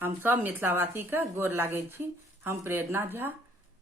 हम सब मिथिलावासी के गोर लागे छी। हम प्रेरणा झा।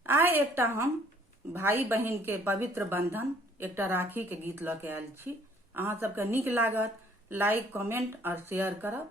आइ एकटा हम भाई बहन के पवित्र बंधन एकटा राखी के गीत ल के आयल छी। अहाँ सबके नीक लागत, लाइक कमेंट और शेयर करब।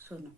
सुनो।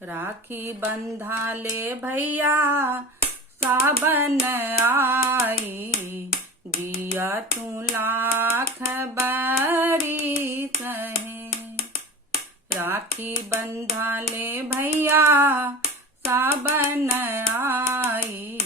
राखी बंधा ले भैया सावन आई, जिया तू लाख बरी सहे। राखी बंधा ले भैया सावन आई,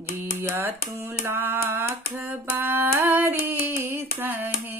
जिया तू लाख बरी सहे।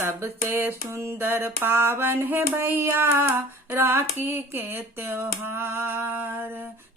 सबसे सुंदर पावन है भैया राखी के त्योहार।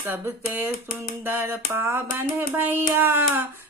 सबसे सुंदर पावन है भैया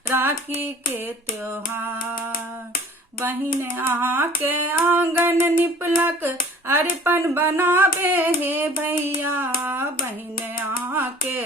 राखी के त्योहार। बहिन अहाँ के आंगन निपलक अरिपन बनाबे हे भैया। बहिन अहाँ के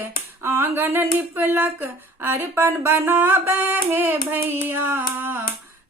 आंगन निपलक अरिपन बनाबे हे भैया।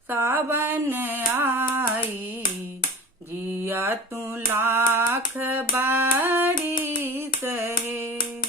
सावन आई, जिया तू लाख बरी सहे।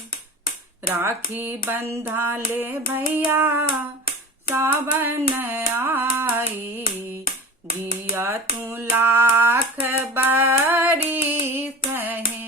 राखी बंधा ले भैया सावन आई, जिया तू लाख बरी सहे।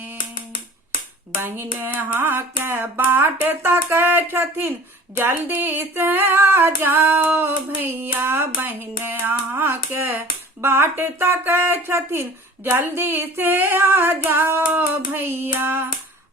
बहिन हाँ के बाट तक छथिन, जल्दी से आ जाओ भैया। बहिन यहाँ के बाट तक छथिन, जल्दी से आ जाओ भैया।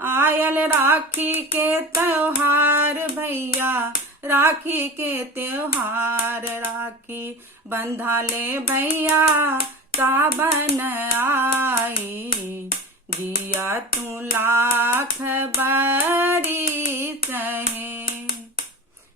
आयल राखी के त्योहार भैया, राखी के त्योहार। राखी बंधा ले भैया सावन आई, जिया तू लाख बरी सहे।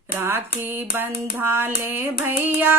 राखी बंधा ले भैया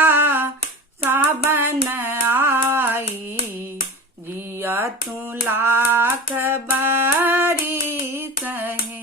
सावन आई, जिया तू लाख बरी सहे।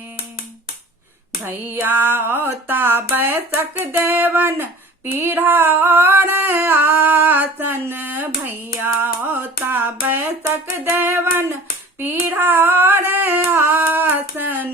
भैया ओता बैसक देवन पीढ़ा और आसन। भैया ओता बैसक देवन पीढ़ा और आसन।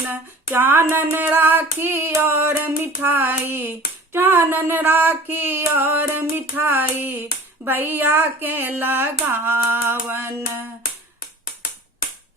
चानन राखी और मिठाई, चानन राखी और मिठाई भैया के लगावन।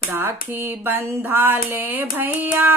राखी बंधा ले भैया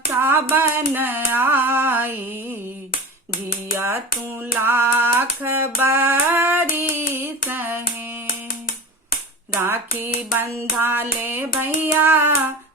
सावन आई, जिया तू लाख बरी सहे। राखी बंधा ले भैया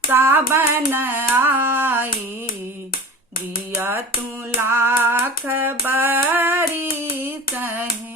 सावन आई, जिया तू लाख बरी सहे।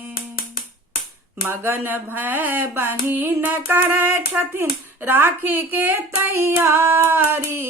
मगन भय बहिन करे छथिन राखी के तैयारी।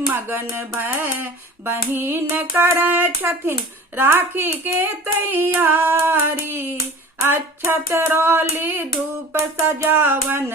मगन भय बहिन करे छथिन राखी के तैयारी। अक्षत रोली धूप सजावन,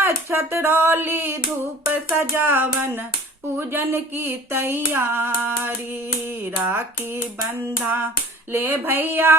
अक्षत रोली धूप सजावन, पूजन की तैयारी। राखी बंधा ले भैया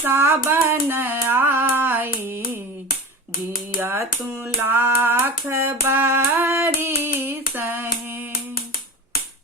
सावन आई, जिया तू लाख बरी सहे।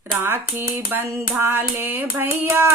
राखी बंधा ले भैया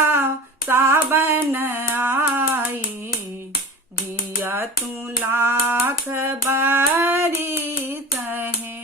सावन आई, जिया तू लाख बरी सहे।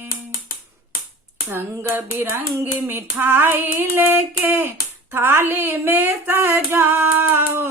रंग बिरंग मिठाई लेके थाली में सजाओ।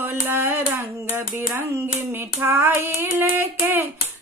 रंग बिरंग मिठाई लेके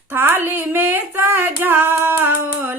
थाली में सजाओ।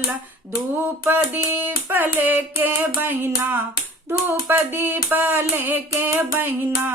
धूप दीप लेके बहिना, धूप दीप लेके बहिना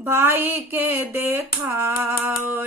भाई के देखाओ।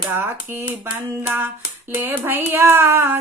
राखी बंधा ले भैया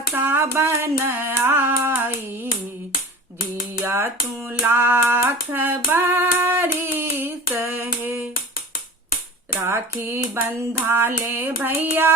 सावन आई, जिया तू लाख बरी सहे। राखी बंधा ले भैया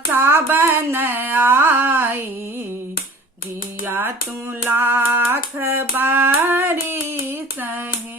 सावन आई, जिया तू लाख बरी सहे।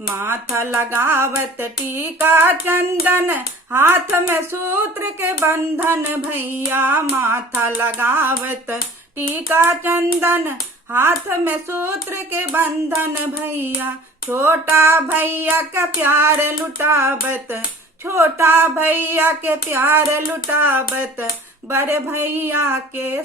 माथा लगावत टीका चंदन, हाथ में सूत्र के बंधन भैया। माथा लगावत टीका चंदन हाथ में सूत्र के बंधन भैया, छोटा भैया का प्यार लुटावत, छोटा भैया के प्यार लुटावत, बड़े भैया के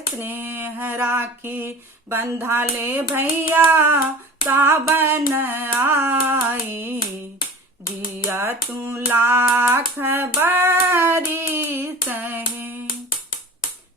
स्नेह राखी बंधा ले भैया सावन आई, जिया तू लाख बरिस है,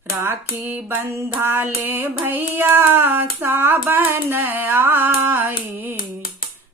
राखी बंधा ले भैया सावन आई,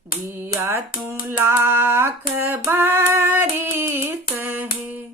जिया तू लाख बरिस है।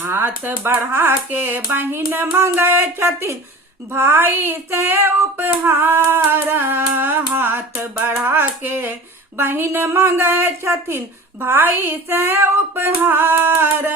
हाथ बढ़ा के बहिन मंगे छथिन भाई से उपहार, हाथ बढ़ा के बहिन मंगे छथिन भाई से उपहार,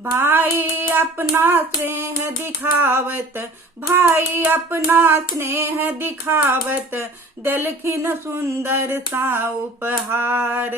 भाई अपना स्नेह दिखावत, भाई अपना स्नेह दिखावत, देलखिन सुंदर सा उपहार,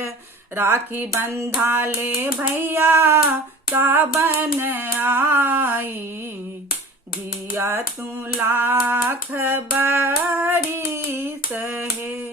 राखी बंधा ले भैया सावन आई, जिया तू लाख बरिस है,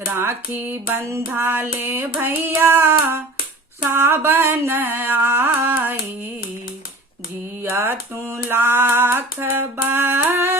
राखी बंधा ले भैया सावन आई, जिया तू लाख बरिस